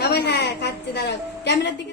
সবাই হ্যাঁ খাচ্ছে, দাঁড়াও ক্যামেরার দিকে।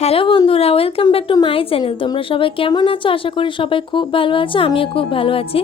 হ্যালো বন্ধুরা, welcome back to my channel. তোমরা সবাই কেমন আছো? আশা করি সবাই খুব ভালো আছো, আমিও খুব ভালো আছি।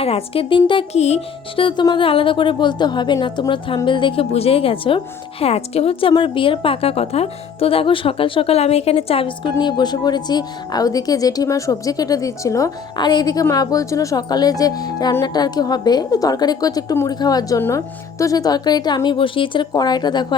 আর আজকের দিনটা কি সেটা তো তোমাদের আলাদা করে বলতে হবে না, তোমরা থাম্বনেল দেখে বুঝেই গেছো। হ্যাঁ, আজকে হচ্ছে আমার বিয়ের পাকা কথা। তো দেখো সকাল সকাল আমি এখানে চা বিস্কুট নিয়ে বসে পড়েছি, আর ওদিকে জেঠিমা সবজি কেটে দিচ্ছিল, আর এইদিকে মা বলছিল সকালে যে রান্নাটা আর কি হবে, তরকারি করছে একটু মুড়ি খাওয়ার জন্য। তো সেই তরকারিটা আমি বসিয়েছি। আর কড়াইটা দেখো,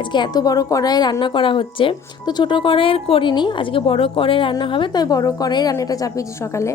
আজকে এত বড় কড়াই রান্না করা হচ্ছে। তো ছোট কড়াইয়ের করিনি, আজকে বড় কড়াই রান্না হবে, তাই বড় কড়াই রান্নাটা চাপিয়েছি সকালে।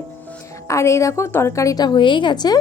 আর এই দেখো তরকারিটা হয়েই গেছে,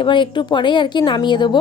এবার একটু পরেই আর কি নামিয়ে দেবো।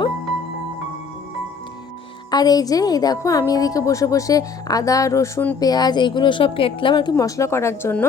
আর এই দেখো আমি এদিকে বসে বসে আদা রসুন পেঁয়াজ এইগুলো সব কেটলাম আর কি মশলা করার জন্য।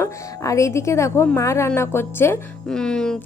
আর এইদিকে দেখো মা রান্না করছে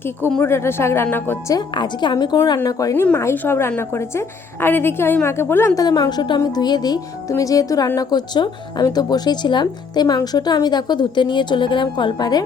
কি কুমড়ো ডাঁটা শাক রান্না করছে। আজকে আমি কোনো রান্না করিনি, মাই সব রান্না করেছে। আর এদিকে আমি মাকে বললাম তাহলে মাংসটা আমি ধুয়ে দিই, তুমি যেহেতু রান্না করছো, আমি তো বসেই ছিলাম, তাই মাংসটা আমি দেখো ধুতে নিয়ে চলে গেলাম কলপারে।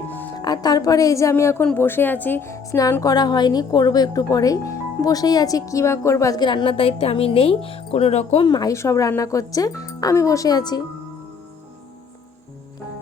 আর তারপরে এই যে আমি এখন বসে আছি, স্নান করা হয়নি, করবো একটু পরেই। বসেই আছি, কী বা করবো, আজকে রান্নার দায়িত্বে আমি নেই কোনো রকম, মাই সব রান্না করছে, আমি বসে আছি।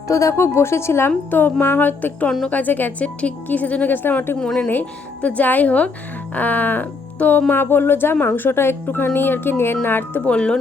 তো দেখো বসেছিলাম, তো মা হয়তো একটু অন্য কাজে গেছে, ঠিক কী সেজন্য গেছিলাম আমার ঠিক মনে নেই। তো যাই হোক, তো মা বললো যা মাংসটা একটুখানি আর কি নাড়তে বললো,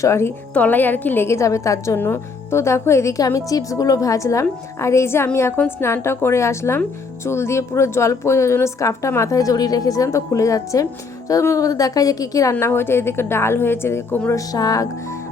সরি তলায় আর কি লেগে যাবে তার জন্য। তো দেখো এদিকে আমি চিপসগুলো ভাজলাম। আর এই যে আমি এখন স্নানটা করে আসলাম, চুল দিয়ে পুরো জল পড়ার জন্য স্কার্ফটা মাথায় জড়িয়ে রেখেছিলাম, তো খুলে যাচ্ছে। তো তোমাদের দেখায় যে কী কী রান্না হয়েছে। এদিকে ডাল হয়েছে, এদিকে কুমড়োর শাক,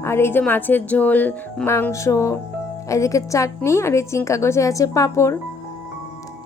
আর এই যে মাছের ঝোল, মাংস, এদিকে চাটনি, আর এই চিংকা গোছে আছে পাঁপড়।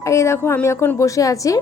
আর এই দেখো আমি এখন বসে আছি,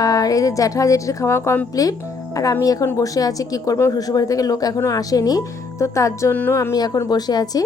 আর এই যে জ্যাঠা জেঠির খাওয়া কমপ্লিট, আর আমি এখন বসে আছি। কি করবো, শ্বশুরবাড়ি থেকে লোক এখনও আসেনি, তো তার জন্য আমি এখন বসে আছি।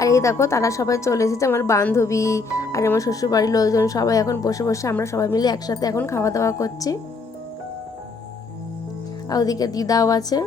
আর এই দেখো তারা সবাই চলে এসেছে, আমার বান্ধবী আর আমার শ্বশুরবাড়ির লোকজন সবাই এখন বসে বসে আমরা সবাই মিলে একসাথে এখন খাওয়া দাওয়া করছি। আর ওদিকে দিদাও আছে।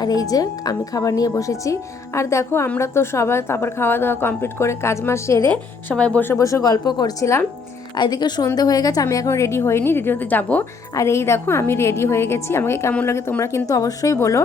আর এই যে আমি খাবার নিয়ে বসেছি। আর দেখো আমরা তো সবাই তারপর খাওয়া দাওয়া কমপ্লিট করে কাজ মাস সেরে সবাই বসে বসে গল্প করছিলাম। আর এদিকে সন্ধে হয়ে গেছে, আমি এখন রেডি হইনি, রেডি হতে যাবো। আর এই দেখো আমি রেডি হয়ে গেছি, আমাকে কেমন লাগে তোমরা কিন্তু অবশ্যই বলো।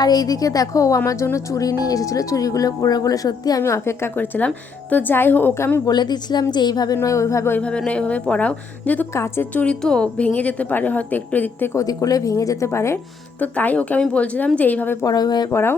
আর এইদিকে দেখো ও আমার জন্য চুড়ি নিয়ে এসেছিলো, চুড়িগুলো পরে বলে সত্যি আমি অপেক্ষা করেছিলাম। তো যাই হোক, ওকে আমি বলে দিচ্ছিলাম যে এইভাবে নয় ওইভাবে, ওইভাবে নয় ওইভাবে পরাও, যেহেতু কাচের চুড়ি তো ভেঙে যেতে পারে, হয়তো একটু এদিক থেকে ওদিক করলে ভেঙে যেতে পারে। তো তাই ওকে আমি বলছিলাম যে এইভাবে পরাও, ওইভাবে পরাও।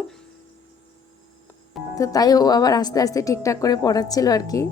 তো তাই ও আবার আস্তে আস্তে ঠিকঠাক করে পড়াচ্ছিল আর কি।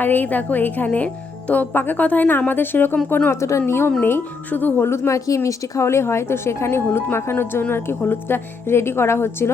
আর এই দেখো এইখানে তো পাকা কথায় না, আমাদের সেরকম কোনো অতটা নিয়ম নেই, শুধু হলুদ মাখিয়ে মিষ্টি খাওয়ালে হয়। তো সেখানে হলুদ মাখানোর জন্য আর কি হলুদটা রেডি করা হচ্ছিল।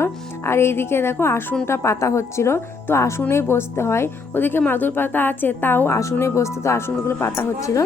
আর এইদিকে দেখো আসনটা পাতা হচ্ছিল, তো আসনে বসতে হয়, ওদিকে মাদুর পাতা আছে তাও আসনে বসতে, তো আসনগুলো পাতা হচ্ছিল।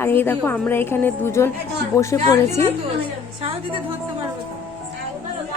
আর এই দেখো আমরা এখানে দুজন বসে পড়েছি।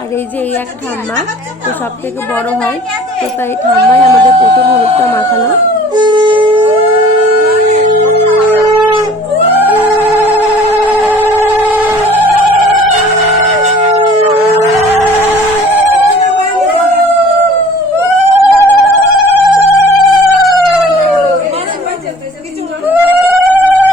আর এই যে এই এক ঠাম্মা, তো সব থেকে বড় হয়, তো তাই ঠাম্মাই আমাদের প্রথম হলুদটা মাখালো।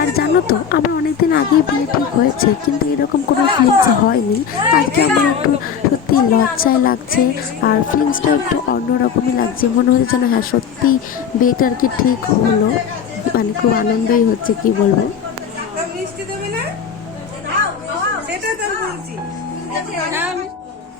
আর জানো তো আমার অনেকদিন আগেই বিয়ে ঠিক হয়েছে, কিন্তু এরকম কোনো ফিলিংস হয়নি। আজকে আমার একটু সত্যি লজ্জায় লাগছে, আর ফিলিংসটা একটু অন্যরকমই লাগছে, মনে হচ্ছে যেন হ্যাঁ সত্যি বিয়েটা আর কি ঠিক হলো, মানে খুব আনন্দই হচ্ছে, কি বলবো।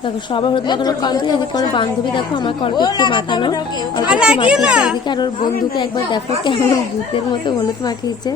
দেখো সবার হলুদ মাখানো কমপ্লিট। এদিকে আমার বান্ধবী দেখো আমার অল্প একটু মাখানো, অল্প একটু মাখিয়েছে এদিকে। আর ওর বন্ধুকে একবার দেখো কেমন ভূতের মতো হলুদ মাখিয়েছে,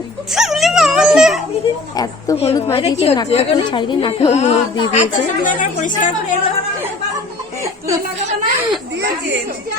এত হলুদ মাখিয়েছে নাকটা কেউ ছাড়িয়ে নাকেও হলুদ দিয়ে দিয়েছে।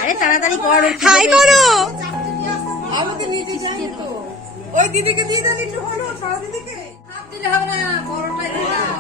আরে তাড়াতাড়ি করো, হাই করো। ওই দিদিকে দিয়ে দেন একটু হলুদ, সারা দিদিকে হাত দিলে হবে না, বড়টাই দিলাম।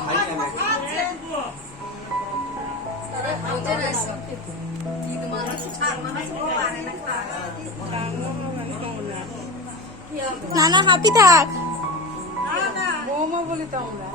না না হাপি থাক, বৌমা বলি তো আমরা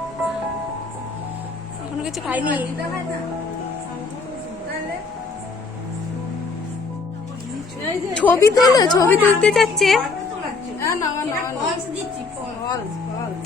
কোনো কিছু খাইনি। ছবি তোলো, ছবি তুলতে যাচ্ছে,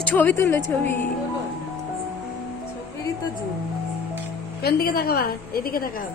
ছবি তুললো, ছবি। কোন দিকে তাকাবা? এদিকে তাকাও।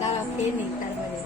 দাঁড়াও, খেয়ে নিই তারপরে।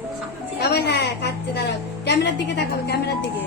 তবে হ্যাঁ, খাচ্ছে, দাঁড়াও। ক্যামেরার দিকে তাকাবে, ক্যামেরার দিকে।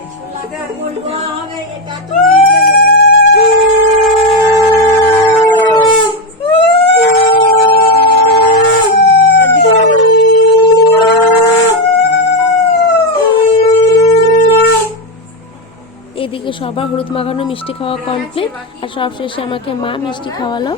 এদিকে সবার হলুদ মাখানো মিষ্টি খাওয়া কমপ্লিট, আর সব শেষে আমাকে মা মিষ্টি খাওয়ালো।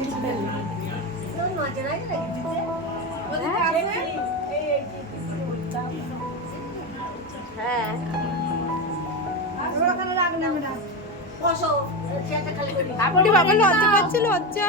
বাবা লজ্জা পাচ্ছিল, লজ্জা।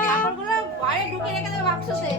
ঘরে ঢুকে রেখে দেবে বাক্সতে।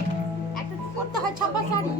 একটা করতে হয় ছাপা শাড়ি।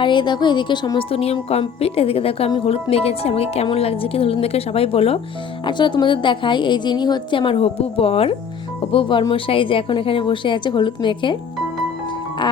আর এই দেখো এদিকে সমস্ত নিয়ম কমপ্লিট। এদিকে দেখো আমি হলুদ মেখেছি, আমাকে কেমন লাগছে কিন্তু হলুদ মেখে সবাই বলো। আর চলো তোমাদের দেখাই, এই যিনি হচ্ছে আমার হবু বরমশাই, যে এখন এখানে বসে আছে হলুদ মেখে।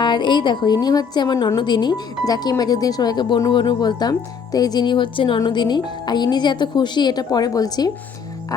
আর এই দেখো ইনি হচ্ছে আমার ননদিনী, যাকে আমি এতদিন সবাইকে বনু বনু বলতাম। তো এই যিনি হচ্ছে ননদিনী, আর ইনি যে এত খুশি এটা পরে বলছি।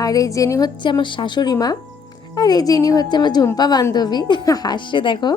আর এই যিনি হচ্ছে আমার শাশুড়ি মা, আর এই যিনি হচ্ছে আমার ঝুম্পা বান্ধবী, হাসছে দেখো।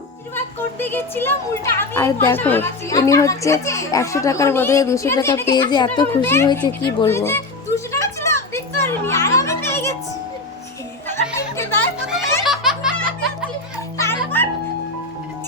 আর দেখো ইনি হচ্ছে 100 টাকার বদলে 200 টাকা পেয়ে যে এত খুশি হয়েছে কি বলবো। 200 টাকা ছিল, দেখতে পারিনি, আর আমি পেয়ে গেছি।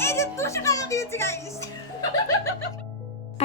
এই যে 200 টাকা দিয়েছি গাইস।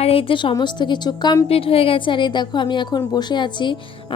আর এই যে সমস্ত কিছু কমপ্লিট হয়ে গেছে। আর এই দেখো আমি এখন বসে আছি,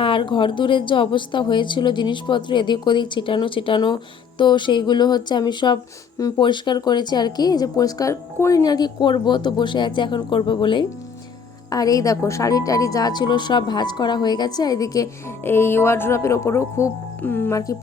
আর ঘর দূরের যে অবস্থা হয়েছিল জিনিসপত্র এদিক ওদিক ছিটানো, তো সেইগুলো হচ্ছে আমি সব পরিষ্কার করেছি আর কি, যে পরিষ্কার করিনি আর কি, করবো, তো বসে আছি এখন করবো বলেই। আর এই দেখো শাড়ি টাড়ি যা ছিল সব ভাঁজ করা হয়ে গেছে। আর এদিকে এই ওয়ার্ড্রপের ওপরেও খুব আর কি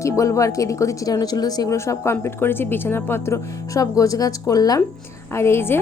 কি বলবো আর কি, এদিক ওদিক ছিটানো ছিল, সেগুলো সব কমপ্লিট করেছি, বিছানাপত্র সব গোছগাছ করলাম। আর এই যে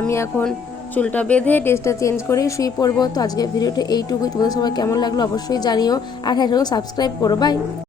আমি এখন চুলটা বেঁধে ড্রেসটা চেঞ্জ করে শুয়ে পড়বো। তো আজকের ভিডিওটা এইটুকুই, তোমাদের সবাই কেমন লাগলো অবশ্যই জানিও, আর হ্যাঁ সাবস্ক্রাইব করো, বাই।